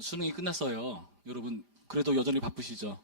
수능이 끝났어요. 여러분, 그래도 여전히 바쁘시죠?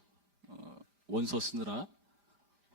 원서 쓰느라.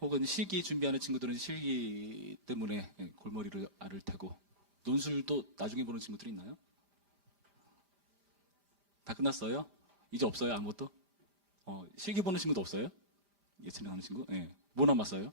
혹은 실기 준비하는 친구들은 실기 때문에 골머리를 앓을 테고. 논술도 나중에 보는 친구들 있나요? 다 끝났어요? 이제 없어요? 아무것도? 실기 보는 친구도 없어요? 예체능 하는 친구? 네. 뭐 남았어요?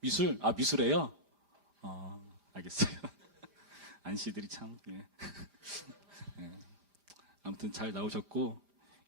미술? 아, 미술이에요? 알겠어요. 안씨들이 참, 예. 예. 아무튼 잘 나오셨고,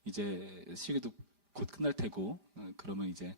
이제 실기도 곧 끝날 테고, 그러면 이제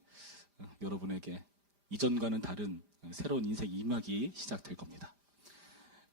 여러분에게 이전과는 다른 새로운 인생 2막이 시작될 겁니다.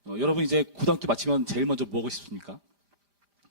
여러분 이제 고등학교 마치면 제일 먼저 뭐 하고 싶습니까?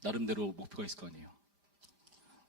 나름대로 목표가 있을 거 아니에요.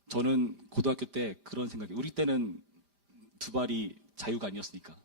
저는 고등학교 때 그런 생각이, 우리 때는 두 발이 자유가 아니었으니까,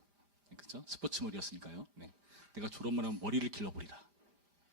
그죠? 스포츠물이었으니까요. 네. 내가 졸업만 하면 머리를 길러버리라.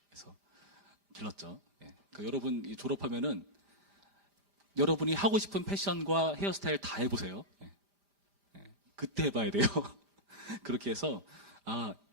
그래서 길렀죠. 네. 그러니까 여러분 졸업하면은 여러분이 하고 싶은 패션과 헤어스타일 다 해보세요. 네. 네. 그때 해봐야 돼요. 그렇게 해서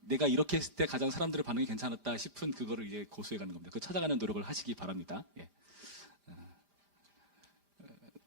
내가 이렇게 했을 때 가장 사람들의 반응이 괜찮았다 싶은 그거를 이제 고수해가는 겁니다. 그 찾아가는 노력을 하시기 바랍니다. 예.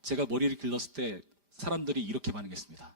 제가 머리를 길렀을 때 사람들이 이렇게 반응했습니다.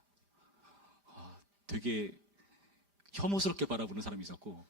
되게 혐오스럽게 바라보는 사람이 있었고,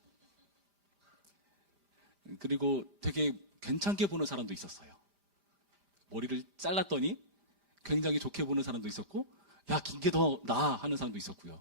그리고 되게 괜찮게 보는 사람도 있었어요. 머리를 잘랐더니 굉장히 좋게 보는 사람도 있었고, 야, 긴 게 더 나아 하는 사람도 있었고요.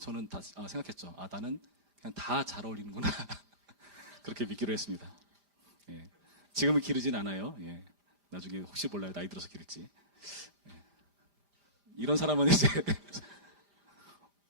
저는 다 생각했죠. 나는 그냥 다 잘 어울리는구나. 그렇게 믿기로 했습니다. 예. 지금은 기르진 않아요. 예. 나중에 혹시 몰라요. 나이 들어서 기를지. 예. 이런 사람은 이제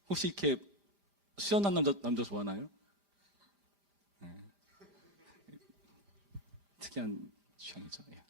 혹시 이렇게 수연한 남자 좋아하나요? 예. 특이한 취향이죠. 예.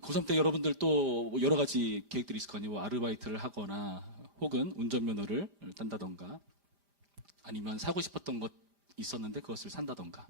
고3 때 여러분들 또 여러 가지 계획들이 있을 거 아니에요. 아르바이트를 하거나 혹은 운전면허를 딴다던가 아니면 사고 싶었던 것 있었는데 그것을 산다던가.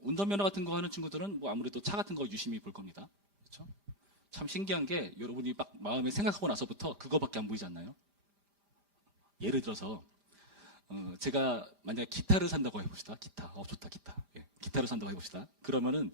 운전면허 같은 거 하는 친구들은 뭐 아무래도 차 같은 거 유심히 볼 겁니다. 그렇죠? 참 신기한 게 여러분이 막 마음에 생각하고 나서부터 그거밖에 안 보이지 않나요? 예를 들어서 제가 만약에 기타를 산다고 해봅시다. 기타. 좋다, 기타. 예, 기타를 산다고 해봅시다. 그러면은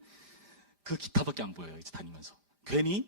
그 기타밖에 안 보여요. 이제 다니면서. 괜히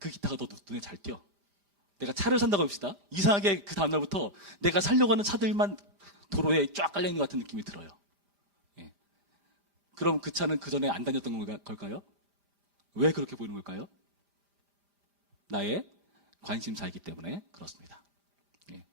그 기타가 더 눈에 잘 띄어. 내가 차를 산다고 합시다. 이상하게 그 다음날부터 내가 살려고 하는 차들만 도로에 쫙 깔려있는 것 같은 느낌이 들어요. 예. 그럼 그 차는 그 전에 안 다녔던 걸까요? 왜 그렇게 보이는 걸까요? 나의 관심사이기 때문에 그렇습니다. 예.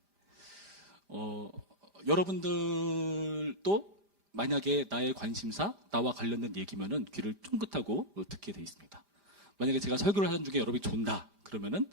여러분들도 만약에 나의 관심사, 나와 관련된 얘기면은 귀를 쫑긋하고 듣게 돼 있습니다. 만약에 제가 설교를 하는 중에 여러분이 존다 그러면은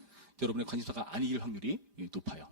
여러분의 관심사가 아닐 확률이 높아요.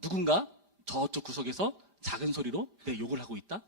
누군가 저쪽 구석에서 작은 소리로 내 욕을 하고 있다?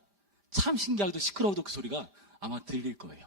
참 신기하게도 시끄러워도 그 소리가 아마 들릴 거예요.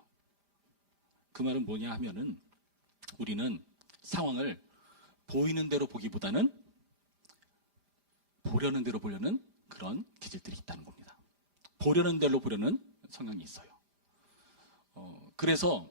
그 말은 뭐냐 하면은 우리는 상황을 보이는 대로 보기보다는 보려는 대로 보려는 그런 기질들이 있다는 겁니다. 보려는 대로 보려는 성향이 있어요. 그래서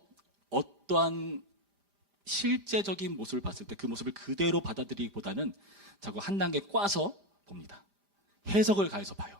어떠한 실제적인 모습을 봤을 때 그 모습을 그대로 받아들이기보다는 자꾸 한 단계 꽈서 봅니다. 해석을 가해서 봐요.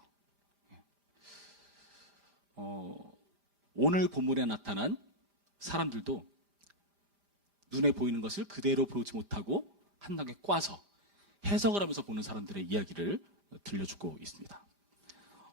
오늘 본문에 나타난 사람들도 눈에 보이는 것을 그대로 보지 못하고 한 단계 꽈서 해석을 하면서 보는 사람들의 이야기를 들려주고 있습니다.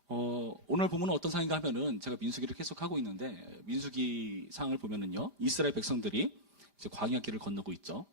오늘 본문은 어떤 상인가 하면은 제가 민수기를 계속 하고 있는데 민수기 상을 보면은요 이스라엘 백성들이 이제 광야길을 건너고 있죠.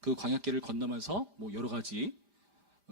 그 광야길을 건너면서 뭐 여러 가지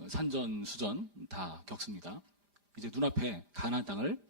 산전 수전 다 겪습니다. 이제 눈앞에 가나안 땅을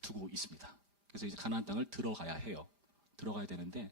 두고 있습니다. 그래서 이제 가나안 땅을 들어가야 해요. 들어가야 되는데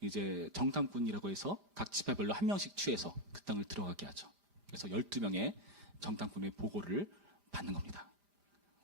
이제 정탐꾼이라고 해서 각 지파별로 한 명씩 취해서 그 땅을 들어가게 하죠. 그래서 12명의 정탐꾼의 보고를 받는 겁니다.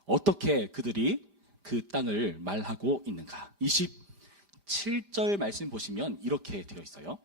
어떻게 그들이 그 땅을 말하고 있는가? 27절 말씀 보시면 이렇게 되어 있어요.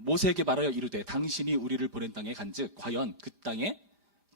모세에게 말하여 이르되 당신이 우리를 보낸 땅에 간즉 과연 그 땅에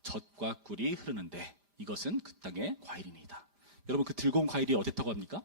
젖과 꿀이 흐르는데 이것은 그 땅의 과일이니이다. 여러분 그 들고 온 과일이 어땠다고 합니까?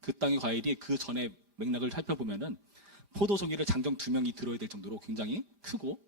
그 땅의 과일이 그 전에 맥락을 살펴보면은 포도송이를 장정 2명이 들어야 될 정도로 굉장히 크고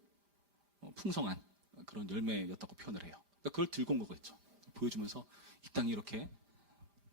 풍성한 그런 열매였다고 표현을 해요. 그러니까 그걸 들고 온 거겠죠. 보여주면서 이 땅이 이렇게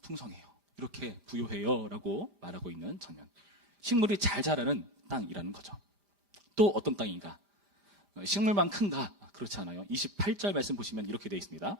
풍성해요. 이렇게 부유해요. 라고 말하고 있는 장면. 식물이 잘 자라는 땅이라는 거죠. 또 어떤 땅인가? 식물만 큰가? 그렇지 않아요. 28절 말씀 보시면 이렇게 되어 있습니다.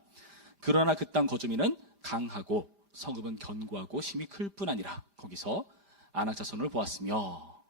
그러나 그 땅 거주민은 강하고 성읍은 견고하고 힘이 클 뿐 아니라 거기서 아낙 자손을 보았으며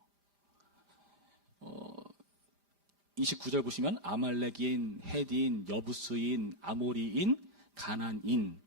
29절 보시면 아말렉인, 헷인, 여부스인, 아모리인, 가난인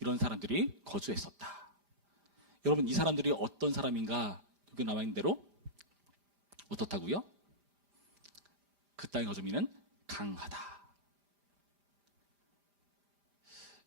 이런 사람들이 거주했었다. 여러분 이 사람들이 어떤 사람인가? 여기 나와 있는 대로 어떻다고요? 그 땅의 거주민은 강하다.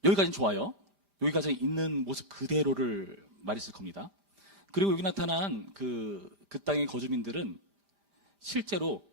여기까지는 좋아요. 여기까지 있는 모습 그대로를 말했을 겁니다. 그리고 여기 나타난 그 땅의 거주민들은 실제로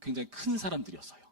굉장히 큰 사람들이었어요.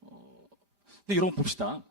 근데 여러분 봅시다.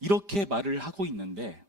이렇게 말을 하고 있는데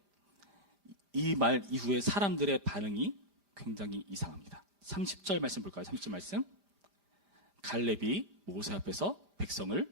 이 말 이후에 사람들의 반응이 굉장히 이상합니다. 30절 말씀 볼까요? 30절 말씀. 갈렙이 모세 앞에서 백성을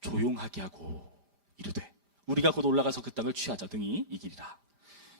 조용하게 하고 이르되 우리가 곧 올라가서 그 땅을 취하자 등이 이기리라.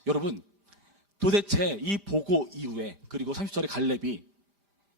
여러분 도대체 이 보고 이후에 그리고 30절에 갈렙이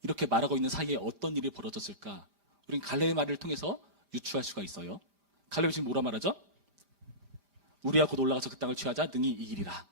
이렇게 말하고 있는 사이에 어떤 일이 벌어졌을까? 우리는 갈렙의 말을 통해서 유추할 수가 있어요. 갈렙이 지금 뭐라 말하죠? 우리가 곧 올라가서 그 땅을 취하자 능히 이기리라.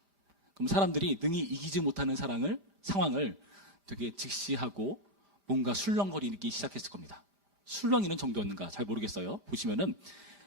그럼 사람들이 능히 이기지 못하는 상황을 되게 직시하고 뭔가 술렁거리기 시작했을 겁니다. 술렁이는 정도였는가 잘 모르겠어요. 보시면은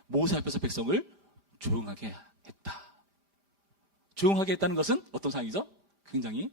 모세 앞에서 백성을 조용하게 했다. 조용하게 했다는 것은 어떤 상황이죠? 굉장히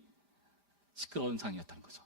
시끄러운 상황이었다는 거죠.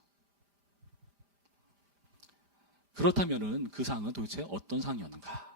그렇다면은 그 상황은 도대체 어떤 상황이었는가?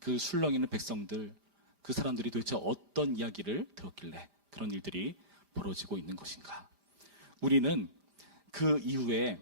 그 술렁이는 백성들, 그 사람들이 도대체 어떤 이야기를 들었길래 그런 일들이 벌어지고 있는 것인가? 우리는 그 이후에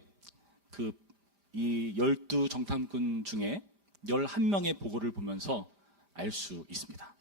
이 12정탐꾼 중에 11명의 보고를 보면서 알 수 있습니다.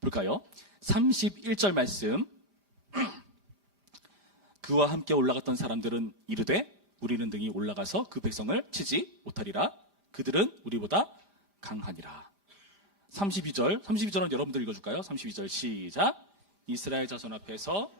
볼까요? 31절 말씀. 그와 함께 올라갔던 사람들은 이르되 우리는 등이 올라가서 그 백성을 치지 못하리라. 그들은 우리보다 강하니라. 32절은 여러분들 읽어줄까요? 32절 시작. 이스라엘 자손 앞에서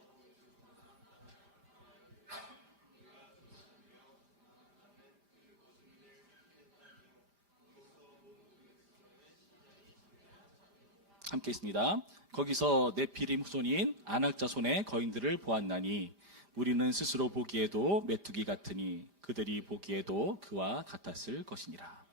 함께 있습니다. 거기서 네피림 후손인 아낙 자손의 거인들을 보았나니 우리는 스스로 보기에도 메뚜기 같으니 그들이 보기에도 그와 같았을 것이니라.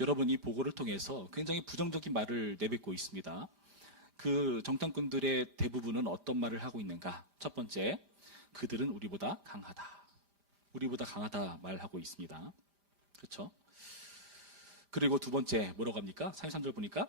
여러분 이 보고를 통해서 굉장히 부정적인 말을 내뱉고 있습니다. 그 정탐꾼들의 대부분은 어떤 말을 하고 있는가? 첫 번째, 그들은 우리보다 강하다. 우리보다 강하다 말하고 있습니다. 그렇죠? 그리고 두 번째 뭐라고 합니까? 33절 보니까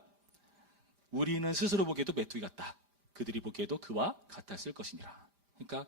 우리는 스스로 보기에도 메뚜기 같다. 그들이 보기에도 그와 같았을 것이니라. 그러니까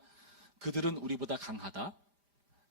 그들은 우리보다 강하다.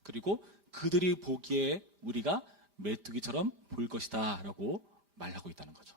그리고 그들이 보기에 우리가 메뚜기처럼 보일 것이다 라고 말하고 있다는 거죠.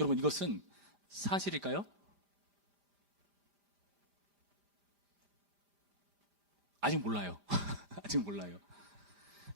여러분 이것은 사실일까요? 아직 몰라요. 아직 몰라요.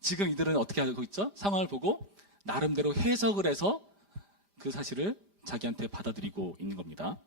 지금 이들은 어떻게 하고 있죠? 상황을 보고 나름대로 해석을 해서 그 사실을 자기한테 받아들이고 있는 겁니다.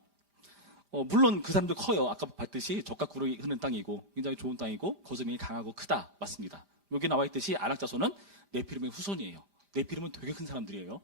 물론 그 사람들 커요. 아까 봤듯이 적각구름이 흐르는 땅이고 굉장히 좋은 땅이고 거주민이 강하고 크다. 맞습니다. 여기 나와 있듯이 아낙 자손은 네피림의 후손이에요. 네피림은 되게 큰 사람들이에요.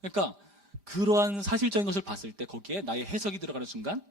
그러니까 그러한 사실적인 것을 봤을 때 거기에 나의 해석이 들어가는 순간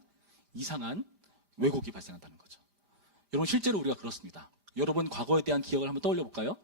이상한 왜곡이 발생한다는 거죠. 여러분 실제로 우리가 그렇습니다. 여러분 과거에 대한 기억을 한번 떠올려 볼까요?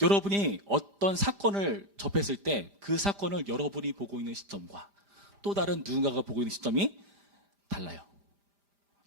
여러분이 어떤 사건을 접했을 때 그 사건을 여러분이 보고 있는 시점과 또 다른 누군가가 보고 있는 시점이 달라요.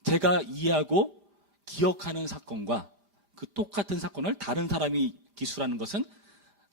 제가 이해하고 기억하는 사건과 그 똑같은 사건을 다른 사람이 기술하는 것은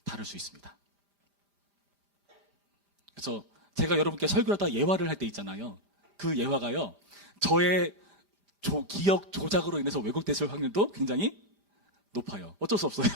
다를 수 있습니다. 그래서 제가 여러분께 설교를 하다가 예화를 할 때 있잖아요. 그 예화가요. 저의 기억 조작으로 인해서 왜곡됐을 확률도 굉장히 높아요. 어쩔 수 없어요.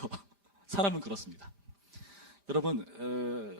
사람은 그렇습니다. 여러분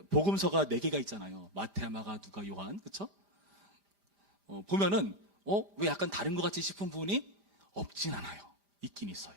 복음서가 4개가 있잖아요. 마태, 마가, 누가, 요한. 그렇죠? 보면은 왜 약간 다른 것 같지 싶은 부분이 없진 않아요. 있긴 있어요.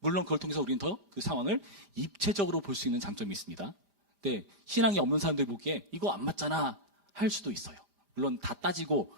물론 그걸 통해서 우리는 더 그 상황을 입체적으로 볼 수 있는 장점이 있습니다. 근데 신앙이 없는 사람들 보기에 이거 안 맞잖아 할 수도 있어요. 물론 다 따지고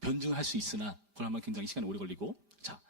변증할 수 있으나 그걸 하면 굉장히 시간이 오래 걸리고, 자,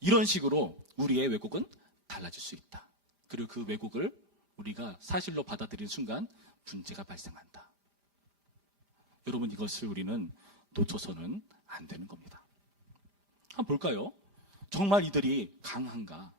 이런 식으로 우리의 왜곡은 달라질 수 있다. 그리고 그 왜곡을 우리가 사실로 받아들이는 순간 문제가 발생한다. 여러분, 이것을 우리는 놓쳐서는 안 되는 겁니다. 한번 볼까요? 정말 이들이 강한가?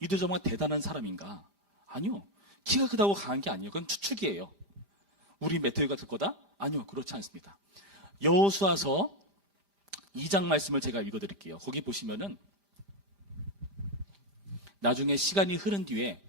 이들 정말 대단한 사람인가? 아니요. 키가 크다고 강한 게 아니에요. 그건 추측이에요. 우리 메테오가 될 거다? 아니요. 그렇지 않습니다. 여호수아서 2장 말씀을 제가 읽어드릴게요. 거기 보시면은 나중에 시간이 흐른 뒤에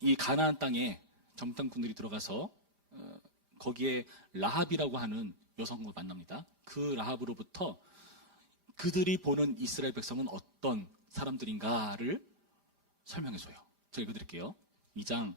이 가나안 땅에 정탐꾼들이 들어가서 거기에 라합이라고 하는 여성을 만납니다. 그 라합으로부터 그들이 보는 이스라엘 백성은 어떤 사람들인가를 설명해줘요. 제가 읽어드릴게요. 2장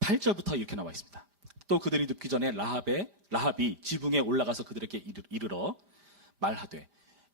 8절부터 이렇게 나와 있습니다. 또 그들이 눕기 전에 라합이 지붕에 올라가서 그들에게 이르러 말하되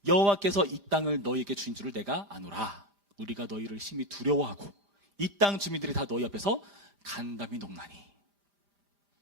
여호와께서 이 땅을 너희에게 주신 줄을 내가 아노라. 우리가 너희를 심히 두려워하고 이 땅 주민들이 다 너희 앞에서 간담이 녹나니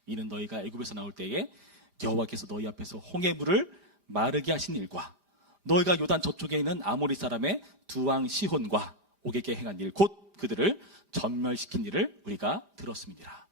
이는 너희가 애굽에서 나올 때에 여호와께서 너희 앞에서 홍해물을 마르게 하신 일과 너희가 요단 저쪽에 있는 아모리 사람의 두 왕 시혼과 옥에게 행한 일 곧 그들을 전멸시킨 일을 우리가 들었습니다.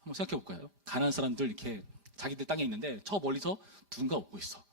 한번 생각해 볼까요? 가나안 사람들 이렇게 자기들 땅에 있는데 저 멀리서 누군가 오고 있어.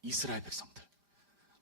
이스라엘 백성들.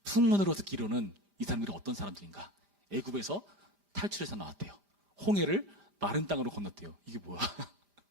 풍문으로 듣기로는 이 사람들이 어떤 사람들인가? 애굽에서 탈출해서 나왔대요. 홍해를 마른 땅으로 건넜대요. 이게 뭐야?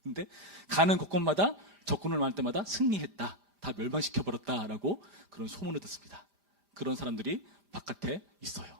근데 가는 곳곳마다 적군을 만날 때마다 승리했다. 다 멸망시켜버렸다라고 그런 소문을 듣습니다. 그런 사람들이 바깥에 있어요.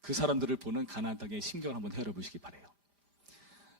그 사람들을 보는 가나안 땅의 신경을 한번 헤아려 보시기 바라요.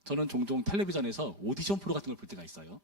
저는 종종 텔레비전에서 오디션 프로 같은 걸 볼 때가 있어요.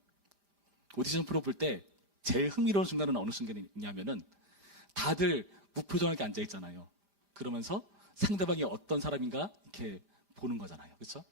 오디션 프로 볼 때 제일 흥미로운 순간은 어느 순간이냐면은 다들 무표정하게 앉아있잖아요. 그러면서 상대방이 어떤 사람인가 이렇게 보는 거잖아요. 그렇죠?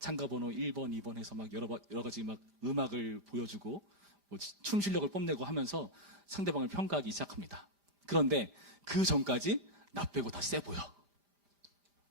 참가번호 1번, 2번 해서 막 여러 가지 막 음악을 보여주고 뭐 춤 실력을 뽐내고 하면서 상대방을 평가하기 시작합니다. 그런데 그 전까지 나 빼고 다 세 보여.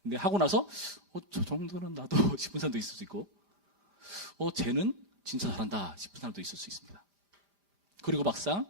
근데 하고 나서 저 정도는 나도 싶은 사람도 있을 수 있고 쟤는 진짜 잘한다 싶은 사람도 있을 수 있습니다. 그리고 막상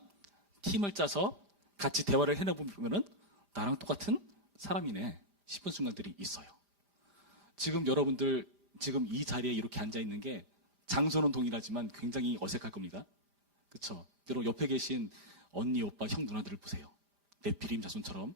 팀을 짜서 같이 대화를 해내보면은 나랑 똑같은 사람이네 싶은 순간들이 있어요. 지금 여러분들 지금 이 자리에 이렇게 앉아있는 게 장소는 동일하지만 굉장히 어색할 겁니다. 그쵸? 여러분 옆에 계신 언니, 오빠, 형, 누나들을 보세요. 네피림 자손처럼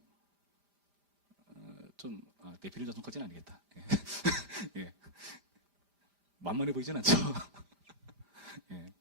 네피림 자손까지는 아니겠다. 예. 만만해 보이진 않죠. 예.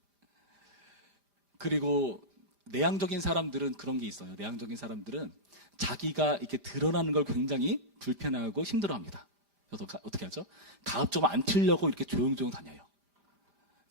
그리고 내향적인 사람들은 그런 게 있어요. 내향적인 사람들은 자기가 이렇게 드러나는 걸 굉장히 불편해하고 힘들어합니다. 그래서 어떻게 하죠? 가업 좀 안 틀려고 이렇게 조용조용 다녀요.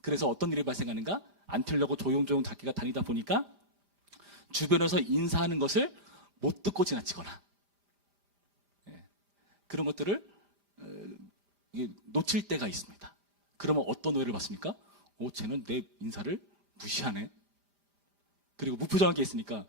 그래서 어떤 일이 발생하는가? 안 틀려고 조용조용 자기가 다니다 보니까 주변에서 인사하는 것을 못 듣고 지나치거나 그런 것들을 놓칠 때가 있습니다. 그러면 어떤 오해를 받습니까? 쟤는 내 인사를 무시하네. 그리고 무표정하게 있으니까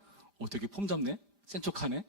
되게 폼 잡네, 센 척하네,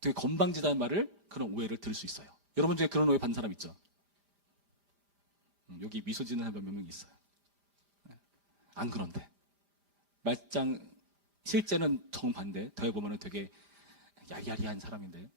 되게 건방지다는 말을 그런 오해를 들을 수 있어요. 여러분 중에 그런 오해 받는 사람 있죠? 여기 미소 짓는 사람 몇 명 있어요. 안 그런데 말짱 실제는 정반대. 더해보면 되게 야리야리한 사람인데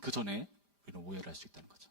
그 전에 우리는 오해를 할 수 있다는 거죠.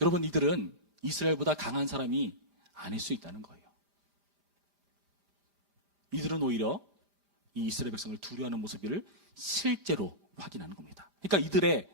여러분, 이들은 이스라엘보다 강한 사람이 아닐 수 있다는 거예요. 이들은 오히려 이 이스라엘 백성을 두려워하는 모습을 실제로 확인하는 겁니다. 그러니까 이들의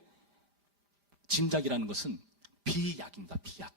짐작이라는 것은 비약입니다. 비약.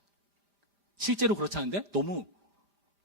실제로 그렇지 않은데 너무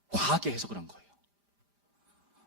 과하게 해석을 한 거예요.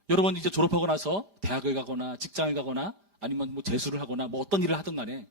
여러분 이제 졸업하고 나서 대학을 가거나 직장을 가거나 아니면 뭐 재수를 하거나 뭐 어떤 일을 하든 간에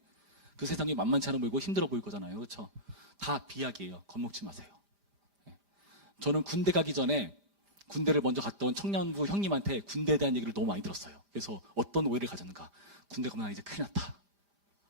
그 세상이 만만치 않아 보이고 힘들어 보일 거잖아요. 그렇죠? 다 비약이에요. 겁먹지 마세요. 저는 군대 가기 전에 군대를 먼저 갔다 온 청년부 형님한테 군대에 대한 얘기를 너무 많이 들었어요. 그래서 어떤 오해를 가졌는가? 군대 가면 나 이제 큰일 났다.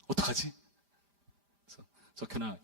어떡하지? 그래서 석현아,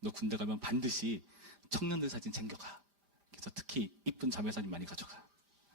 너 군대 가면 반드시 청년들 사진 챙겨가. 그래서 특히 이쁜 자매 사진 많이 가져가.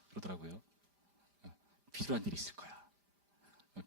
그러더라고요. 필요한 일이 있을 거야.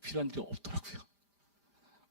필요한 일이 없더라고요.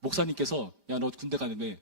목사님께서 야, 너 군대 가는데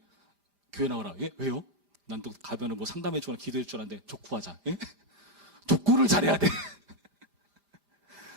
교회 나와라. 예? 왜요? 난 또 가면은 뭐 상담해 주거나 기도해 줄 알았는데 족구하자. 예? 족구를 잘해야 돼.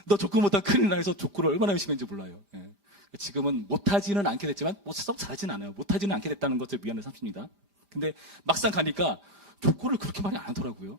너 족구 못하면 큰일 나. 해서 족구를 얼마나 열심히 했는지 몰라요. 예. 지금은 못하지는 않게 됐지만 썩 잘하진 않아요. 못하지는 않게 됐다는 것을 미안해 삼습니다. 근데 막상 가니까 족구를 그렇게 많이 안 하더라고요.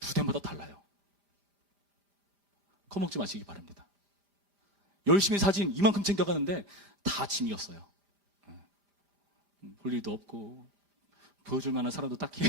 부대마다 달라요. 커먹지 마시기 바랍니다. 열심히 사진 이만큼 챙겨가는데 다 짐이었어요. 볼 일도 없고 보여줄 만한 사람도 딱히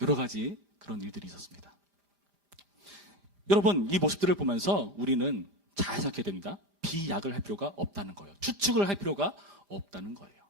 여러 가지 그런 일들이 있었습니다. 여러분, 이 모습들을 보면서 우리는 잘 생각해야 됩니다. 비약을 할 필요가 없다는 거예요. 추측을 할 필요가 없다는 거예요.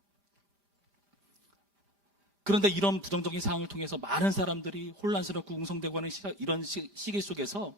그런데 이런 부정적인 상황을 통해서 많은 사람들이 혼란스럽고 웅성대고 하는 이런 시기 속에서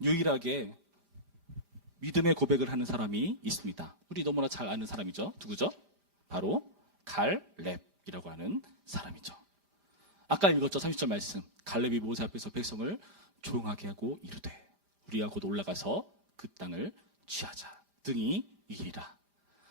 유일하게 믿음의 고백을 하는 사람이 있습니다. 우리 너무나 잘 아는 사람이죠. 누구죠? 바로 갈렙이라고 하는 사람이죠. 아까 읽었죠. 30절 말씀. 갈렙이 모세 앞에서 백성을 조용하게 하고 이르되 우리가 곧 올라가서 그 땅을 취하자. 등이 이기리라.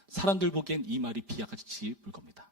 사람들 보기엔 이 말이 비약같이 볼 겁니다.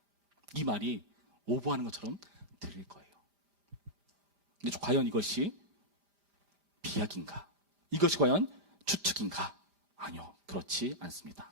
이 말이 오버하는 것처럼 들릴 거예요. 근데 과연 이것이 비약인가? 이것이 과연 추측인가? 아니요, 그렇지 않습니다.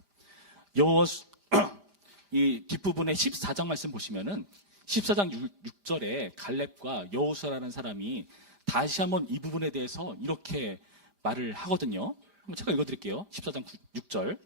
이 뒷부분의 14장 말씀 보시면은 14장 6절에 갈렙과 여호수아라는 사람이 다시 한번 이 부분에 대해서 이렇게 말을 하거든요. 한번 제가 읽어드릴게요. 14장 6절.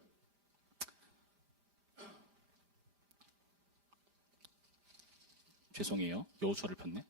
죄송해요. 여호수아를 폈네.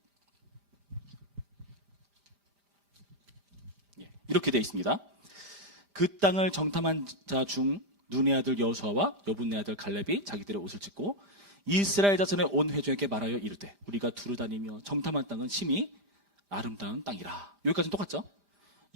이렇게 되어 있습니다. 그 땅을 정탐한 자 중 눈의 아들 여호수아와 여분의 아들 갈렙이 자기들의 옷을 찢고 이스라엘 자손의 온 회중에게 말하여 이르되 우리가 두루다니며 정탐한 땅은 심히 아름다운 땅이라. 여기까지는 똑같죠?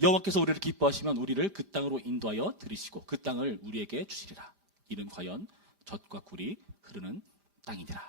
여호와께서 우리를 기뻐하시면 우리를 그 땅으로 인도하여 들이시고 그 땅을 우리에게 주시리라. 이는 과연 젖과 꿀이 흐르는 땅이니라.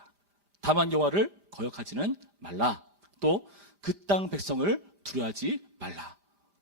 다만 여호와를 거역하지는 말라. 또 그 땅 백성을 두려워하지 말라.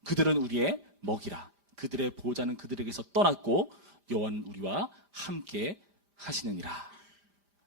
그들은 우리의 먹이라. 그들의 보호자는 그들에게서 떠났고 여호와는 우리와 함께 하시느니라.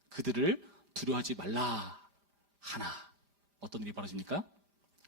그들을 두려워하지 말라 하나. 어떤 일이 벌어집니까?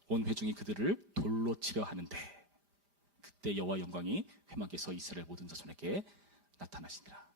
온 회중이 그들을 돌로 치려 하는데 그때 여호와 영광이 회막에서 이스라엘 모든 자손에게 나타나시니라.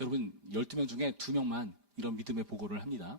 여러분, 12명 중에 2명만 이런 믿음의 보고를 합니다.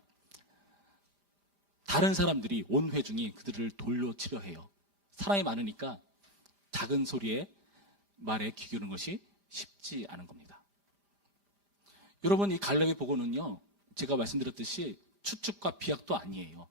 다른 사람들이, 온 회중이 그들을 돌로 치려 해요. 사람이 많으니까 작은 소리에 말에 귀 기울이는 것이 쉽지 않은 겁니다. 여러분, 이 갈렙의 보고는요, 제가 말씀드렸듯이 추측과 비약도 아니에요.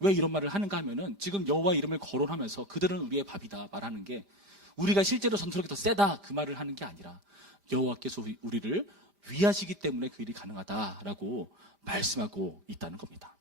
왜 이런 말을 하는가 하면은 지금 여호와 이름을 거론하면서 그들은 우리의 밥이다 말하는 게 우리가 실제로 전투력이 더 세다 그 말을 하는 게 아니라 여호와께서 우리를 위하시기 때문에 그 일이 가능하다라고 말씀하고 있다는 겁니다.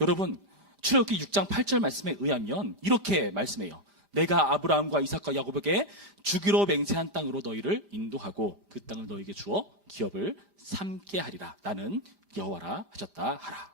여러분, 출애굽기 6장 8절 말씀에 의하면 이렇게 말씀해요. 내가 아브라함과 이삭과 야곱에게 주기로 맹세한 땅으로 너희를 인도하고 그 땅을 너희에게 주어 기업을 삼게 하리라. 나는 여호와라 하셨다 하라.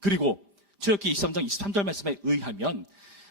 그리고 출애굽기 23장 23절 말씀에 의하면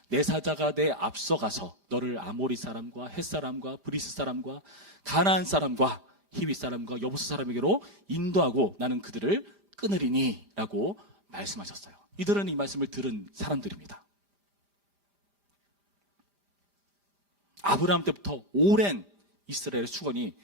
내 사자가 내 앞서가서 너를 아모리 사람과 헷 사람과 브리스 사람과 가나안 사람과 히위 사람과 여부스 사람에게로 인도하고 나는 그들을 끊으리니 라고 말씀하셨어요. 이들은 이 말씀을 들은 사람들입니다. 아브라함 때부터 오랜 이스라엘의 수건이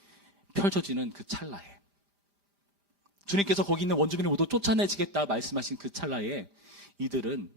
펼쳐지는 그 찰나에 주님께서 거기 있는 원주민을 모두 쫓아내시겠다 말씀하신 그 찰나에 이들은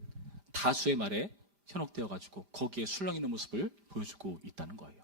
다수의 말에 현혹되어가지고 거기에 술렁 있는 모습을 보여주고 있다는 거예요.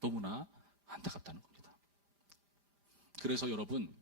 너무나 안타깝다는 겁니다. 그래서 여러분,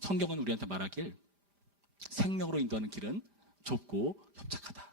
성경은 우리한테 말하길 생명으로 인도하는 길은 좁고 협착하다.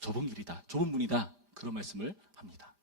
좁은 길이다. 좁은 문이다. 그런 말씀을 합니다.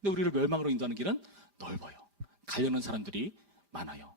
근데 우리를 멸망으로 인도하는 길은 넓어요. 가려는 사람들이 많아요.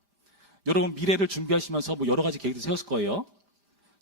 여러분, 미래를 준비하시면서 여러 가지 계획을 세웠을 거예요.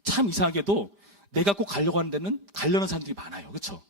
참 이상하게도 내가 꼭 가려고 하는 데는 가려는 사람들이 많아요. 그렇죠?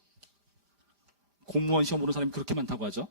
공무원 시험 보는 사람이 그렇게 많다고 하죠.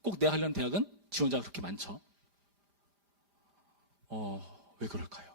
꼭 내가 하려는 대학은 지원자가 그렇게 많죠. 왜 그럴까요?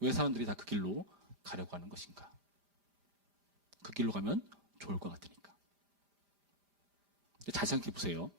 왜 사람들이 다 그 길로 가려고 하는 것인가? 그 길로 가면 좋을 것 같으니까. 잘 생각해 보세요.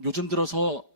요즘 들어서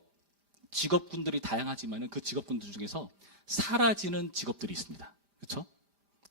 직업군들이 다양하지만 그 직업군들 중에서 사라지는 직업들이 있습니다. 그렇죠?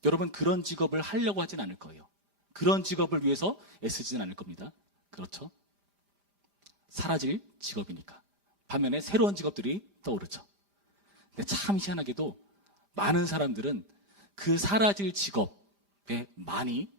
여러분 그런 직업을 하려고 하진 않을 거예요. 그런 직업을 위해서 애쓰지는 않을 겁니다. 그렇죠? 사라질 직업이니까. 반면에 새로운 직업들이 떠오르죠. 근데 참 희한하게도 많은 사람들은 그 사라질 직업에 많이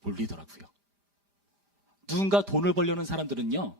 몰리더라고요. 누군가 돈을 벌려는 사람들은요,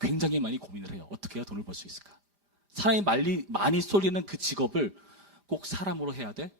굉장히 많이 고민을 해요. 어떻게 해야 돈을 벌 수 있을까? 사람이 많이 쏠리는 그 직업을 꼭 사람으로 해야 돼?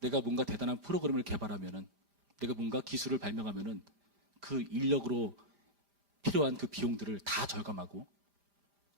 내가 뭔가 대단한 프로그램을 개발하면은, 내가 뭔가 기술을 발명하면은 그 인력으로 필요한 그 비용들을 다 절감하고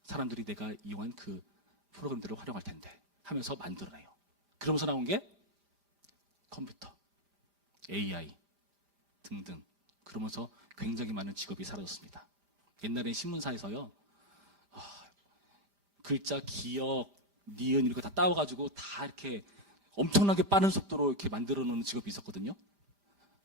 사람들이 내가 이용한 그 프로그램들을 활용할 텐데 하면서 만들어내요. 그러면서 나온 게 컴퓨터, AI 등등. 그러면서 굉장히 많은 직업이 사라졌습니다. 옛날에 신문사에서요, 글자, 기역, 니은 이런 거 다 따와가지고 다 이렇게 엄청나게 빠른 속도로 이렇게 만들어 놓는 직업이 있었거든요.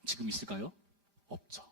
지금 있을까요? 없죠.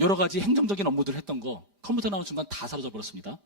여러 가지 행정적인 업무들을 했던 거 컴퓨터 나온 순간 다 사라져 버렸습니다.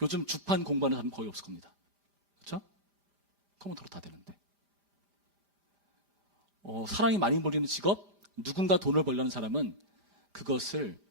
요즘 주판 공부하는 사람 거의 없을 겁니다. 그렇죠? 컴퓨터로 다 되는데. 사람이 많이 몰리는 직업, 누군가 돈을 벌려는 사람은 그것을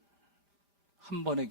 한 번에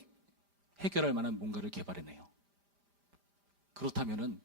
해결할 만한 뭔가를 개발해내요. 그렇다면은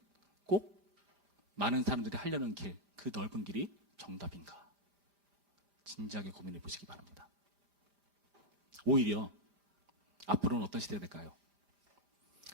꼭 많은 사람들이 하려는 길, 그 넓은 길이 정답인가? 진지하게 고민해 보시기 바랍니다. 오히려 앞으로는 어떤 시대가 될까요?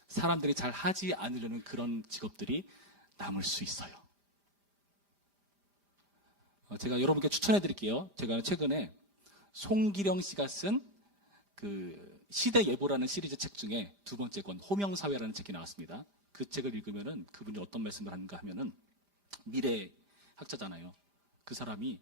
사람들이 잘 하지 않으려는 그런 직업들이 남을 수 있어요. 제가 여러분께 추천해 드릴게요. 제가 최근에 송기령 씨가 쓴 그 시대 예보라는 시리즈 책 중에 두 번째 권 호명사회라는 책이 나왔습니다. 그 책을 읽으면은 그분이 어떤 말씀을 하는가 하면은 미래학자잖아요. 그 사람이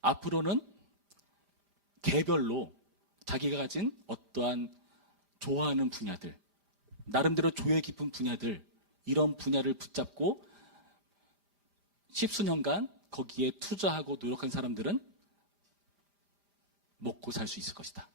앞으로는 개별로 자기가 가진 어떠한 좋아하는 분야들, 나름대로 조예 깊은 분야들, 이런 분야를 붙잡고 십수년간 거기에 투자하고 노력한 사람들은 먹고 살 수 있을 것이다.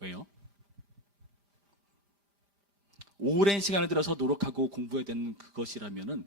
왜요? 오랜 시간을 들어서 노력하고 공부해야 되는 그것이라면은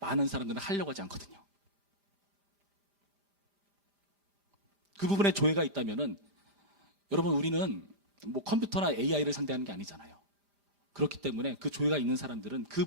많은 사람들은 하려고 하지 않거든요. 그 부분에 조예가 있다면은 여러분 우리는 뭐 컴퓨터나 AI를 상대하는 게 아니잖아요. 그렇기 때문에 그 조예가 있는 사람들은 그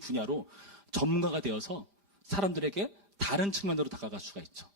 분야로 전문가가 되어서 사람들에게 다른 측면으로 다가갈 수가 있죠.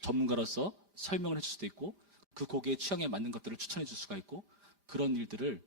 전문가로서 설명을 해줄 수도 있고 그 고객의 취향에 맞는 것들을 추천해 줄 수가 있고 그런 일들을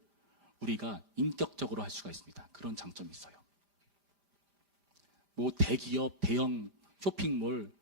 우리가 인격적으로 할 수가 있습니다. 그런 장점이 있어요. 뭐 대기업, 대형 쇼핑몰,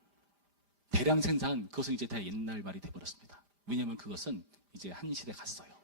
대량 생산, 그것은 이제 다 옛날 말이 돼버렸습니다. 왜냐하면 그것은 이제 한 시대 갔어요.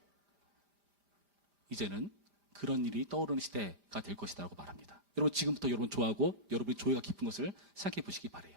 이제는 그런 일이 떠오르는 시대가 될 것이라고 말합니다. 여러분 지금부터 여러분 좋아하고 여러분이 조예가 깊은 것을 생각해 보시기 바라요.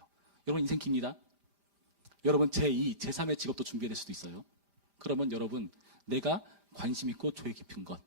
여러분 인생 깁니다. 여러분 제2, 제3의 직업도 준비될 수도 있어요. 그러면 여러분 내가 관심 있고 조예 깊은 것,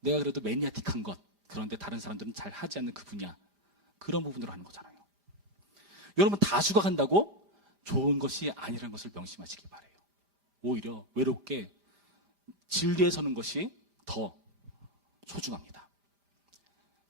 내가 그래도 매니아틱한 것, 그런데 다른 사람들은 잘 하지 않는 그 분야, 그런 부분으로 하는 거잖아요. 여러분 다수가 간다고 좋은 것이 아니라는 것을 명심하시기 바라요. 오히려 외롭게 진리에 서는 것이 더 소중합니다.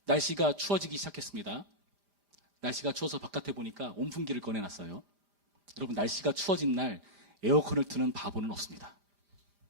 날씨가 추워지기 시작했습니다. 날씨가 추워서 바깥에 보니까 온풍기를 꺼내놨어요. 여러분 날씨가 추워진 날 에어컨을 트는 바보는 없습니다.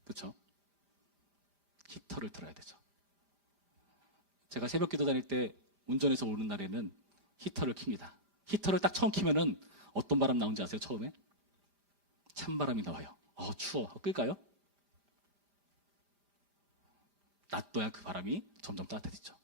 그렇죠? 히터를 틀어야 되죠. 제가 새벽 기도 다닐 때 운전해서 오는 날에는 히터를 킵니다. 히터를 딱 처음 키면은 어떤 바람 나온지 아세요? 처음에? 찬바람이 나와요. 추워. 끌까요? 놔둬야 그 바람이 점점 따뜻해지죠.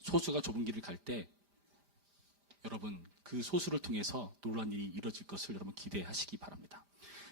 소수가 좁은 길을 갈 때 여러분 그 소수를 통해서 놀라운 일이 이루어질 것을 여러분 기대하시기 바랍니다.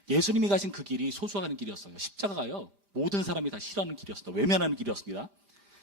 예수님이 가신 그 길이 소수가 가는 길이었어요. 십자가가요. 모든 사람이 다 싫어하는 길이었습니다. 외면하는 길이었습니다.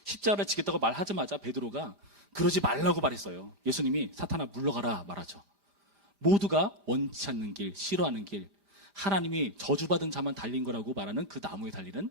십자가를 지겠다고 말하자마자 베드로가 그러지 말라고 말했어요. 예수님이 사탄아 물러가라 말하죠. 모두가 원치 않는 길, 싫어하는 길, 하나님이 저주받은 자만 달린 거라고 말하는 그 나무에 달리는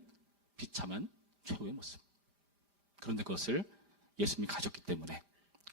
비참한 최후의 모습. 그런데 그것을 예수님이 가졌기 때문에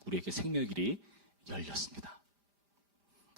우리에게 생명의 길이 열렸습니다.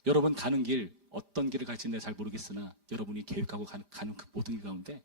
여러분 가는 길, 어떤 길을 갈지는 잘 모르겠으나 여러분이 계획하고 가는 그 모든 길 가운데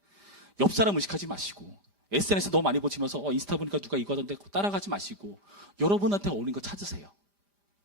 옆 사람 의식하지 마시고, SNS 너무 많이 보시면서 인스타 보니까 누가 이거 하던데 따라가지 마시고, 여러분한테 어울리는 거 찾으세요.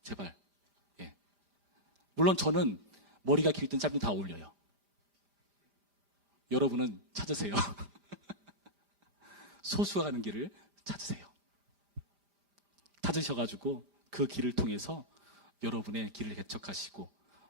제발. 예. 물론 저는 머리가 길든 짧든 다 어울려요. 여러분은 찾으세요. 소수가 가는 길을 찾으세요. 찾으셔가지고 그 길을 통해서 여러분의 길을 개척하시고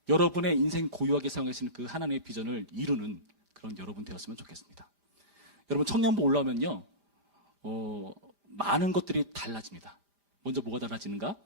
여러분의 인생 고유하게 사용하시는 그 하나님의 비전을 이루는 그런 여러분 되었으면 좋겠습니다. 여러분, 청년부 올라오면요, 많은 것들이 달라집니다. 먼저 뭐가 달라지는가?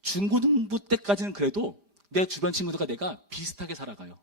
중고등부 때까지는 그래도 내 주변 친구들과 내가 비슷하게 살아가요.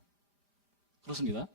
그렇습니다.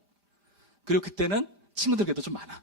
그리고 그때는 친구들에게도 좀 많아.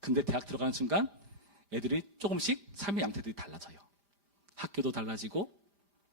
근데 대학 들어가는 순간 애들이 조금씩 삶의 양태들이 달라져요. 학교도 달라지고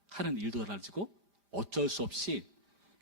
하는 일도 달라지고 어쩔 수 없이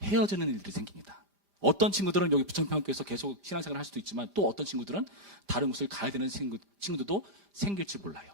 헤어지는 일들이 생깁니다. 어떤 친구들은 여기 부천평학교에서 계속 신앙생활을 할 수도 있지만 또 어떤 친구들은 다른 곳을 가야 되는 친구들도 생길지 몰라요.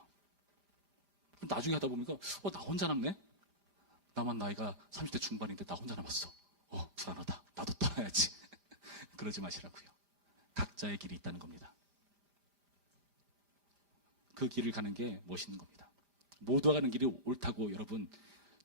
나중에 하다 보니까 나 혼자 남네? 나만 나이가 30대 중반인데 나 혼자 남았어. 불안하다. 나도 떠나야지. 그러지 마시라고요. 각자의 길이 있다는 겁니다. 그 길을 가는 게 멋있는 겁니다. 모두가 가는 길이 옳다고 여러분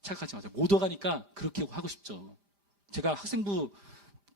착각하지 마세요. 모두가 가니까 그렇게 하고 싶죠. 제가 학생부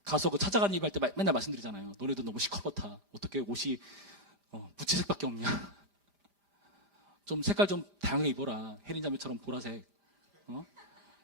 가서 그 찾아가는 입할 때 맨날 말씀드리잖아요. 너네도 너무 시커멓다. 어떻게 옷이 무채색밖에 없냐. 좀 색깔 좀 다양하게 입어라. 혜린자매처럼 보라색,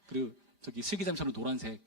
그리고 저기 슬기자매처럼 노란색,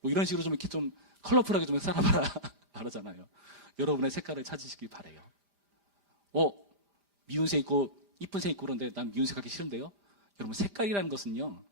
뭐 이런 식으로 좀 이렇게 좀 컬러풀하게 좀 살아봐라. 말하잖아요. 여러분의 색깔을 찾으시길 바래요. 미운 색 있고 이쁜 색 있고 그런데 난 미운 색 하기 싫은데요. 여러분, 색깔이라는 것은요,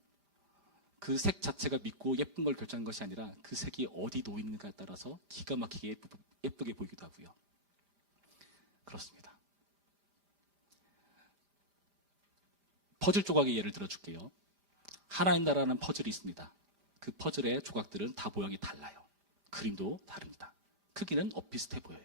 그 색 자체가 믿고 예쁜 걸 결정하는 것이 아니라 그 색이 어디 놓이는가에 따라서 기가 막히게 예쁘게 보이기도 하고요. 그렇습니다. 퍼즐 조각의 예를 들어줄게요. 하나님 나라라는 퍼즐이 있습니다. 그 퍼즐의 조각들은 다 모양이 달라요. 그림도 다릅니다. 크기는 엇비슷해 보여요.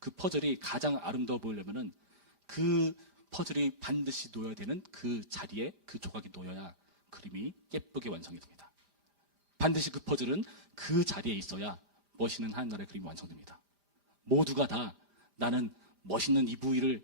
그 퍼즐이 가장 아름다워 보이려면은 그 퍼즐이 반드시 놓여야 되는 그 자리에 그 조각이 놓여야 그림이 예쁘게 완성이 됩니다. 반드시 그 퍼즐은 그 자리에 있어야 멋있는 하나님 나라의 그림이 완성됩니다. 모두가 다 나는 멋있는 이 부위를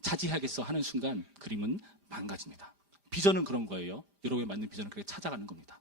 차지해야겠어 하는 순간 그림은 망가집니다. 비전은 그런 거예요. 여러분에 맞는 비전을 그렇게 찾아가는 겁니다.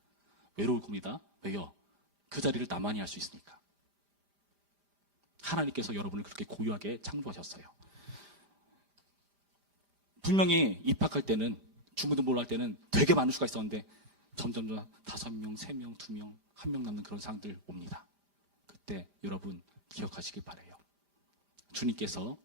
외로울 겁니다. 왜요? 그 자리를 나만이 할 수 있으니까. 하나님께서 여러분을 그렇게 고유하게 창조하셨어요. 분명히 입학할 때는 중고등부를 할 때는 되게 많은 수가 있었는데 점점 5명, 3명, 2명, 1명 남는 그런 상황들 옵니다. 그때 여러분 기억하시길 바라요. 주님께서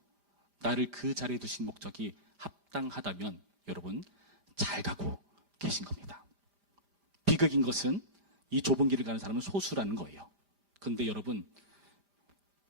나를 그 자리에 두신 목적이 합당하다면 여러분 잘 가고 계신 겁니다. 비극인 것은 이 좁은 길을 가는 사람은 소수라는 거예요. 그런데 여러분,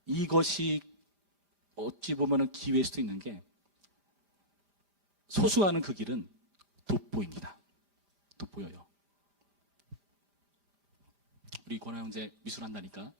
이것이 어찌 보면 기회일 수도 있는 게 소수가 하는 그 길은 돋보입니다. 돋보여요. 우리 권하 형제 미술 한다니까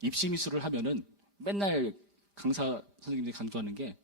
입시 미술을 하면은 맨날 강사 선생님들이 강조하는 게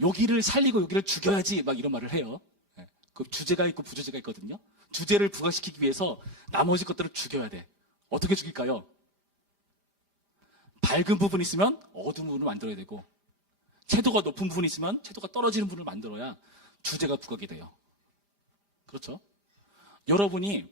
여기를 살리고 여기를 죽여야지 막 이런 말을 해요. 그 주제가 있고 부주제가 있거든요. 주제를 부각시키기 위해서 나머지 것들을 죽여야 돼. 어떻게 죽일까요? 밝은 부분이 있으면 어두운 부분을 만들어야 되고 채도가 높은 부분이 있으면 채도가 떨어지는 부분을 만들어야 주제가 부각이 돼요. 그렇죠? 여러분이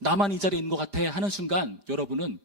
나만 이 자리에 있는 것 같아 하는 순간 여러분은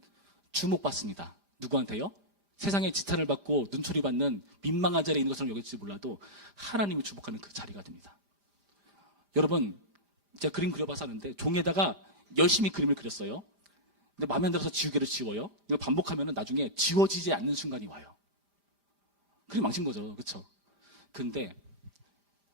주목받습니다. 누구한테요? 세상의 지탄을 받고 눈초리 받는 민망한 자리에 있는 것처럼 여길지 몰라도 하나님이 주목하는 그 자리가 됩니다. 여러분, 제가 그림 그려봐서 하는데 종이에다가 열심히 그림을 그렸어요. 근데 마음에 안 들어서 지우개를 지워요. 이걸 반복하면 나중에 지워지지 않는 순간이 와요. 그림 망친 거죠. 그렇죠? 근데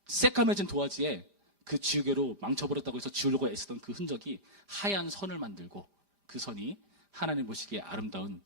새까매진 도화지에 그 지우개로 망쳐버렸다고 해서 지우려고 애쓰던 그 흔적이 하얀 선을 만들고 그 선이 하나님 보시기에 아름다운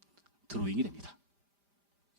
드로잉이 됩니다.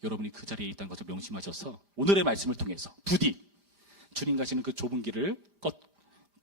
여러분이 그 자리에 있다는 것을 명심하셔서 오늘의 말씀을 통해서 부디 주님 가시는 그 좁은 길을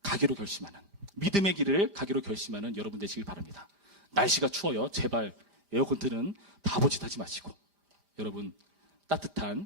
가기로 결심하는, 믿음의 길을 가기로 결심하는 여러분 되시길 바랍니다. 날씨가 추워요. 제발 에어컨 틀은 바보짓하지 마시고 여러분 따뜻한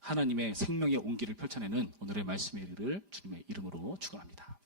하나님의 생명의 온기를 펼쳐내는 오늘의 말씀의 일을 주님의 이름으로 축원합니다.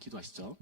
기도하시죠.